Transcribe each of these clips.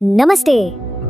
नमस्ते।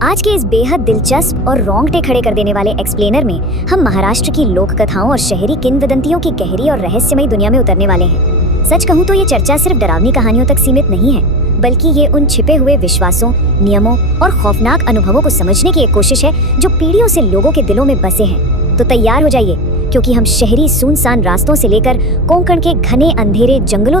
आज के इस बेहद दिलचस्प और रोंगटे खड़े कर देने वाले एक्सप्लेनर में हम महाराष्ट्र की लोक कथाओं और शहरी किंवदंतियों की गहरी और रहस्यमयी दुनिया में उतरने वाले हैं। सच कहूँ तो ये चर्चा सिर्फ डरावनी कहानियों तक सीमित नहीं है, बल्कि ये उन छिपे हुए विश्वासों, नियमों और खौफनाक अनुभवों को समझने की एक कोशिश है जो पीढ़ियों से लोगों के दिलों में बसे हैं। तो तैयार हो जाइए, क्योंकि हम शहरी सुनसान रास्तों से लेकर कोंकण के घने अंधेरे जंगलों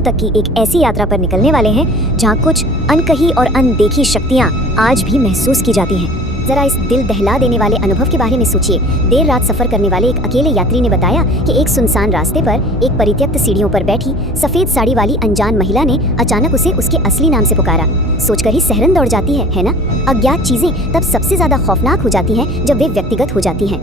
तक की एक ऐसी यात्रा पर निकलने वाले हैं जहाँ कुछ अनकही और अनदेखी शक्तियाँ आज भी महसूस की जाती हैं। जरा इस दिल दहला देने वाले अनुभव के बारे में सोचिए। देर रात सफर करने वाले एक अकेले यात्री ने बताया कि एक सुनसान रास्ते पर एक परित्यक्त सीढ़ियों पर बैठी सफेद साड़ी वाली अनजान महिला ने अचानक उसे उसके असली नाम से पुकारा। सोचकर ही सहरन दौड़ जाती है ना? अज्ञात चीजें तब सबसे ज्यादा खौफनाक हो जाती हैं जब वे व्यक्तिगत हो जाती हैं।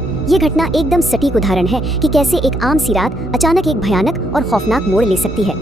ये घटना एकदम सटीक उदाहरण है कि कैसे एक आम सी रात अचानक एक भयानक और खौफनाक मोड़ ले सकती है।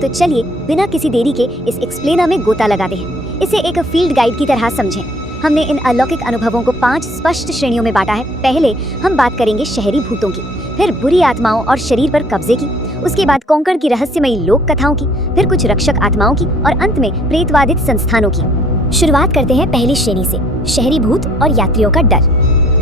तो चलिए बिना किसी देरी के इस एक्सप्लेनर में गोता लगाते हैं। इसे एक फील्ड गाइड की तरह समझें। हमने इन अलौकिक अनुभवों को 5 स्पष्ट श्रेणियों में बांटा है। पहले हम बात करेंगे शहरी भूतों की, फिर बुरी आत्माओं और शरीर पर कब्जे की, उसके बाद कोंकण की रहस्यमयी लोक कथाओं की, फिर कुछ रक्षक आत्माओं की और अंत में प्रेतवादित संस्थानों की। शुरुआत करते हैं पहली श्रेणी से, शहरी भूत और यात्रियों का डर।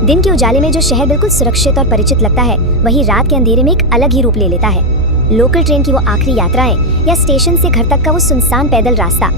दिन के उजाले में जो शहर बिल्कुल सुरक्षित और परिचित लगता है, वही रात के अंधेरे में एक अलग ही रूप ले लेता है। लोकल ट्रेन की वो आखिरी यात्राएं या स्टेशन से घर तक का वो सुनसान पैदल रास्ता,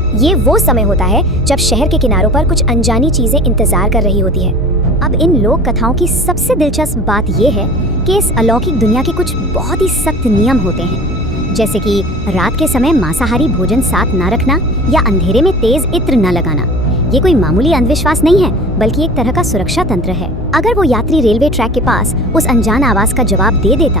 ये वो समय होता है जब शहर के किनारों पर कुछ अनजानी चीजें इंतजार कर रही होती है। अब इन लोक कथाओं की सबसे दिलचस्प बात ये है कि इस अलौकिक दुनिया के कुछ बहुत ही सख्त नियम होते हैं, जैसे कि रात के समय मांसाहारी भोजन साथ न रखना या अंधेरे में तेज इत्र न लगाना। ये कोई मामूली अंधविश्वास नहीं है, बल्कि एक तरह का सुरक्षा तंत्र है। अगर वो यात्री रेलवे ट्रैक के पास उस अनजान आवाज का जवाब दे देता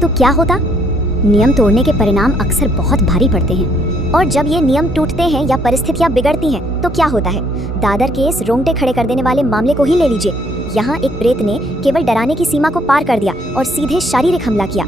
तो क्या होता? नियम तोड़ने के परिणाम अक्सर बहुत भारी पड़ते हैं। और जब ये नियम टूटते हैं या परिस्थितियां बिगड़ती हैं तो क्या होता है? दादर के इस रोंगटे खड़े कर देने वाले मामले को ही ले लीजिए। यहाँ एक प्रेत ने केवल डराने की सीमा को पार कर दिया और सीधे शारीरिक हमला किया।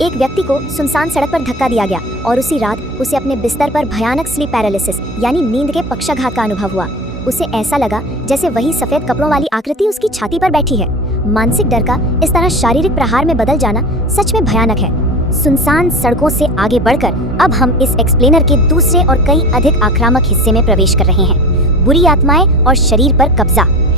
एक व्यक्ति को सुनसान सड़क पर धक्का दिया गया और उसी रात उसे अपने बिस्तर पर भयानक स्लीप पैरालिसिस यानी नींद के पक्षाघात का अनुभव हुआ। उसे ऐसा लगा जैसे वही सफेद कपड़ों वाली आकृति उसकी छाती पर बैठी है। मानसिक डर का इस तरह शारीरिक प्रहार में बदल जाना सच में भयानक है। सुनसान सड़कों से आगे बढ़कर अब हम इस एक्सप्लेनर के दूसरे और कई अधिक आक्रामक हिस्से में प्रवेश कर रहे हैं, बुरी आत्माएं और शरीर पर कब्जा।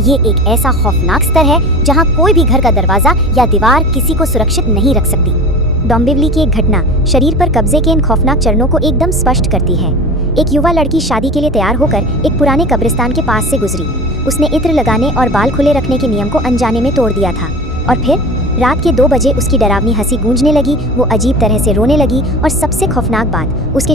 ये एक ऐसा खौफनाक स्तर है जहां कोई भी घर का दरवाजा या दीवार किसी को सुरक्षित नहीं रख सकती। डोंबिवली की एक घटना शरीर पर कब्जे के इन खौफनाक चरणों को एकदम स्पष्ट करती है। एक युवा लड़की शादी के लिए तैयार होकर एक पुराने कब्रिस्तान के पास से गुजरी। उसने इत्र लगाने और बाल खुले रखने के नियम को अनजाने में तोड़ दिया था। और फिर रात के 2 बजे उसकी डरावनी हंसी गूंजने लगी, वो अजीब तरह से रोने लगी और सबसे खौफनाक बात, उसके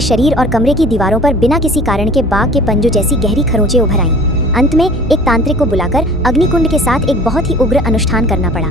शरीर और कमरे की दीवारों पर बिना किसी कारण के बाघ के पंजों जैसी गहरी खरोंचें उभर आईं। अंत में एक तांत्रिक को बुलाकर अग्निकुंड के साथ एक बहुत ही उग्र अनुष्ठान करना पड़ा।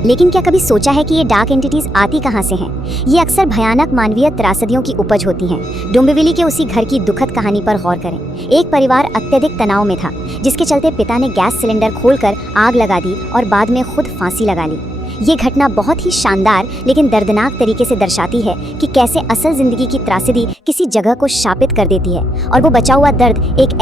लेकिन क्या कभी सोचा है कि ये डार्क एंटिटीज आती कहाँ से हैं? ये अक्सर भयानक मानवीय त्रासदियों की उपज होती हैं। डोंबिवली के उसी घर की दुखद कहानी पर गौर करें। एक परिवार अत्यधिक तनाव में था, जिसके चलते पिता ने गैस सिलेंडर खोलकर आग लगा दी और बाद में खुद फांसी लगा ली। ये घटना बहुत ही शानदार लेकिन दर्दनाक तरीके से दर्शाती है कि कैसे असल जिंदगी की त्रासदी किसी जगह को शापित कर देती है और वो बचा हुआ दर्द एक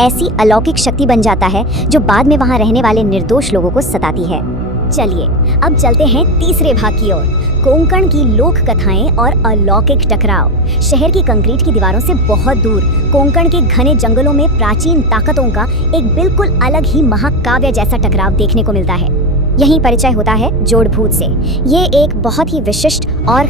ऐसी अलौकिक शक्ति बन जाता है जो बाद में वहाँ रहने वाले निर्दोष लोगों को सताती है। चलिए अब चलते हैं तीसरे भाग की ओर, कोंकण की लोक कथाएं और अलौकिक टकराव। शहर की कंक्रीट की दीवारों से बहुत दूर कोंकण के घने जंगलों में प्राचीन ताकतों का एक बिल्कुल अलग ही महाकाव्य जैसा टकराव देखने को मिलता है। यहीं परिचय होता है जोड़ भूत से। ये एक बहुत ही विशिष्ट और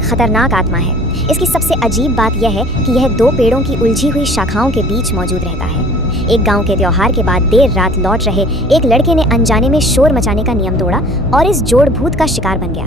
खतरनाक आत्मा है। इसकी सबसे अजीब बात यह है कि यह 2 पेड़ों की उलझी हुई शाखाओं के बीच मौजूद रहता है। एक गांव के त्योहार के बाद देर रात लौट रहे एक लड़के ने अनजाने में शोर मचाने का नियम तोड़ा और इस जोड़ भूत का शिकार बन गया।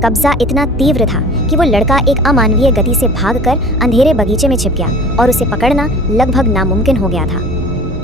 कब्जा इतना तीव्र था कि वो लड़का एक अमानवीय गति से भागकर अंधेरे बगीचे में छिप गया और उसे पकड़ना लगभग नामुमकिन हो गया था।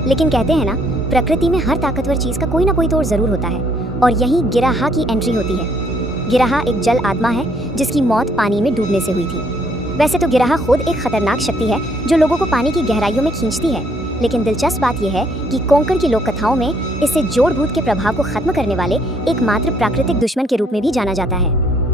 लेकिन कहते हैं ना, प्रकृति में हर ताकतवर चीज का कोई ना कोई तोड़ जरूर होता है, और यहीं गिराहा की एंट्री होती है। गिराहा एक जल आत्मा है जिसकी मौत पानी में डूबने से हुई थी। वैसे तो गिराहा खुद एक खतरनाक शक्ति है जो लोगों को पानी की गहराइयों में खींचती है, लेकिन दिलचस्प बात यह है कि कोंकण की लोक कथाओं में इसे जोड़ भूत के प्रभाव को खत्म करने वाले एकमात्र प्राकृतिक दुश्मन के रूप में भी जाना जाता है।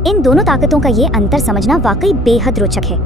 इन दोनों ताकतों का ये अंतर समझना वाकई बेहद रोचक है।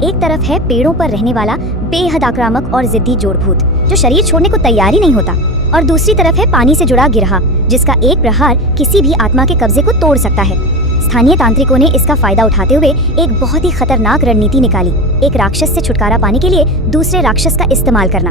एक तरफ है पेड़ों पर रहने वाला बेहद आक्रामक और जिद्दी जोड़ भूत जो शरीर छोड़ने को तैयार ही नहीं होता, और दूसरी तरफ है पानी से जुड़ा गिरहा जिसका एक प्रहार किसी भी आत्मा के कब्जे को तोड़ सकता है। स्थानीय तांत्रिकों ने इसका फायदा उठाते हुए एक बहुत ही खतरनाक रणनीति निकाली, एक राक्षस से छुटकारा पाने के लिए दूसरे राक्षस का इस्तेमाल करना।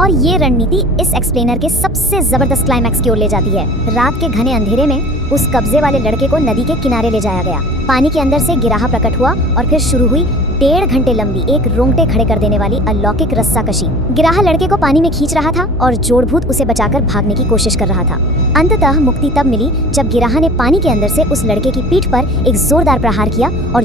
और ये रणनीति इस एक्सप्लेनर के सबसे जबरदस्त क्लाइमैक्स की ओर ले जाती है। रात के घने अंधेरे में उस कब्जे वाले लड़के को नदी के किनारे ले जाया गया। पानी के अंदर से गिराहा प्रकट हुआ और फिर शुरू हुई 1.5 घंटे लंबी एक रोंगटे खड़े कर देने वाली अलौकिक रस्साकशी। गिराहा लड़के को पानी में खींच रहा था और जोड़भूत उसे बचाकर भागने की कोशिश कर रहा था। अंततः मुक्ति तब मिली जब गिराहा ने पानी के अंदर से उस लड़के की पीठ पर एक जोरदार प्रहार किया और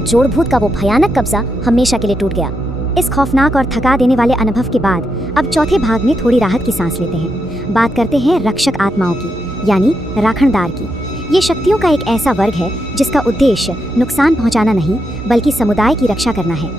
जोड़भूत का वो भयानक कब्जा हमेशा के लिए टूट गया। इस खौफनाक और थका देने वाले अनुभव के बाद अब चौथे भाग में थोड़ी राहत की सांस लेते हैं। बात करते हैं रक्षक आत्माओं की, यानी राखणदार की। ये शक्तियों का एक ऐसा वर्ग है जिसका उद्देश्य नुकसान पहुंचाना नहीं बल्कि समुदाय की रक्षा करना है।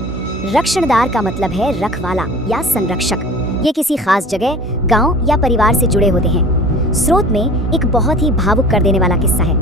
रक्षणदार का मतलब है रखवाला या संरक्षक। ये किसी खास जगह, गांव या परिवार से जुड़े होते हैं। स्रोत में एक बहुत ही भावुक कर देने वाला किस्सा है।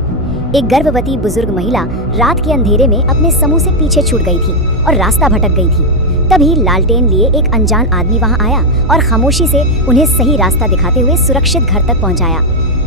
एक गर्भवती बुजुर्ग महिला रात के अंधेरे में अपने समूह से पीछे छूट गई थी और रास्ता भटक गई थी। तभी लालटेन लिए एक अनजान आदमी वहां आया और खामोशी से उन्हें सही रास्ता दिखाते हुए सुरक्षित घर तक पहुंचाया।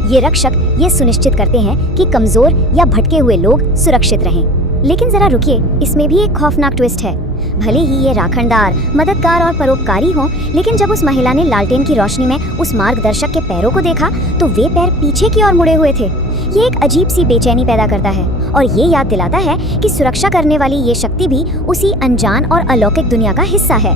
ये रक्षक ये सुनिश्चित करते हैं कि कमजोर या भटके हुए लोग सुरक्षित रहें। लेकिन जरा रुकिए, इसमें भी एक खौफनाक ट्विस्ट है। भले ही ये राखणदार, मददगार और परोपकारी हों, लेकिन जब उस महिला ने लालटेन की रोशनी में उस मार्गदर्शक के पैरों को देखा तो वे पैर पीछे की ओर मुड़े हुए थे। ये एक अजीब सी बेचैनी पैदा करता है और ये याद दिलाता है कि सुरक्षा करने वाली ये शक्ति भी उसी अनजान और अलौकिक दुनिया का हिस्सा है।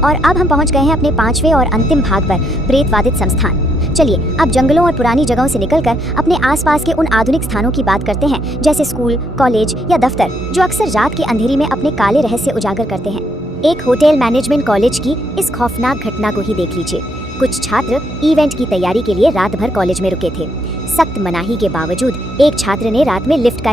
और अब हम पहुंच गए हैं अपने 5वें और अंतिम भाग पर, प्रेतवादित संस्थान। चलिए अब जंगलों और पुरानी जगहों से निकलकर अपने आसपास के उन आधुनिक स्थानों की बात करते हैं, जैसे स्कूल, कॉलेज या दफ्तर, जो अक्सर रात के अंधेरी में अपने काले रहस्य उजागर करते हैं। एक होटल मैनेजमेंट कॉलेज की इस खौफनाक घटना को ही देख लीजिए। कुछ छात्र इवेंट की तैयारी के लिए रात भर कॉलेज में रुके थे। सख्त मनाही के बावजूद एक छात्र ने रात में लिफ्ट का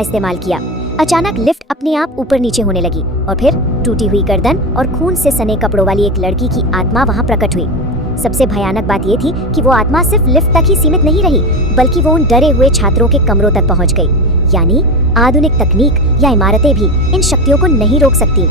इस्तेमाल किया। अचानक लिफ्ट अपने आप ऊपर नीचे होने लगी और फिर टूटी हुई गर्दन और खून से सने कपड़ों वाली एक लड़की की आत्मा वहां प्रकट हुई। सबसे भयानक बात ये थी कि वो आत्मा सिर्फ लिफ्ट तक ही सीमित नहीं रही, बल्कि वो उन डरे हुए छात्रों के कमरों तक पहुंच गई। यानी आधुनिक तकनीक या इमारतें भी इन शक्तियों को नहीं रोक सकती।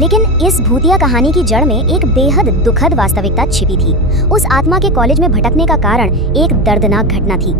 लेकिन इस भूतिया कहानी की जड़ में एक बेहद दुखद वास्तविकता छिपी थी। उस आत्मा के कॉलेज में भटकने का कारण एक दर्दनाक घटना थी।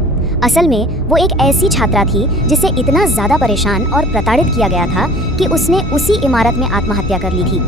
असल में वो एक ऐसी छात्रा थी जिसे इतना ज्यादा परेशान और प्रताड़ित किया गया था कि उसने उसी इमारत में आत्महत्या कर ली थी।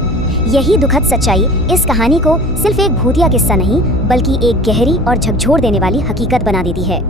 यही दुखद सच्चाई इस कहानी को सिर्फ एक भूतिया किस्सा नहीं बल्कि एक गहरी और झकझोर देने वाली हकीकत बना देती है।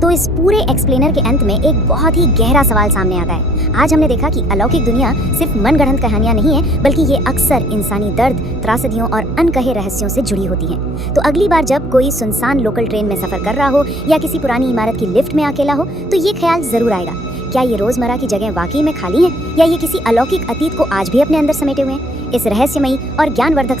तो इस पूरे एक्सप्लेनर के अंत में एक बहुत ही गहरा सवाल सामने आता है। आज हमने देखा कि अलौकिक दुनिया सिर्फ मनगढ़ंत कहानियां नहीं है, बल्कि ये अक्सर इंसानी दर्द, त्रासदियों और अनकहे रहस्यों से जुड़ी होती हैं। तो अगली बार जब कोई सुनसान लोकल ट्रेन में सफर कर रहा हो या किसी पुरानी इमारत की लिफ्ट में अकेला हो, तो ये ख्याल जरूर आएगा, क्या ये रोजमर्रा की जगह वाकई में खाली है या ये किसी अलौकिक अतीत को आज भी अपने अंदर समेटे हुए हैं। इस रहस्यमयी और ज्ञानवर्धक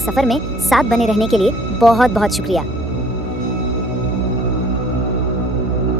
सफर में साथ बने रहने के लिए बहुत बहुत शुक्रिया।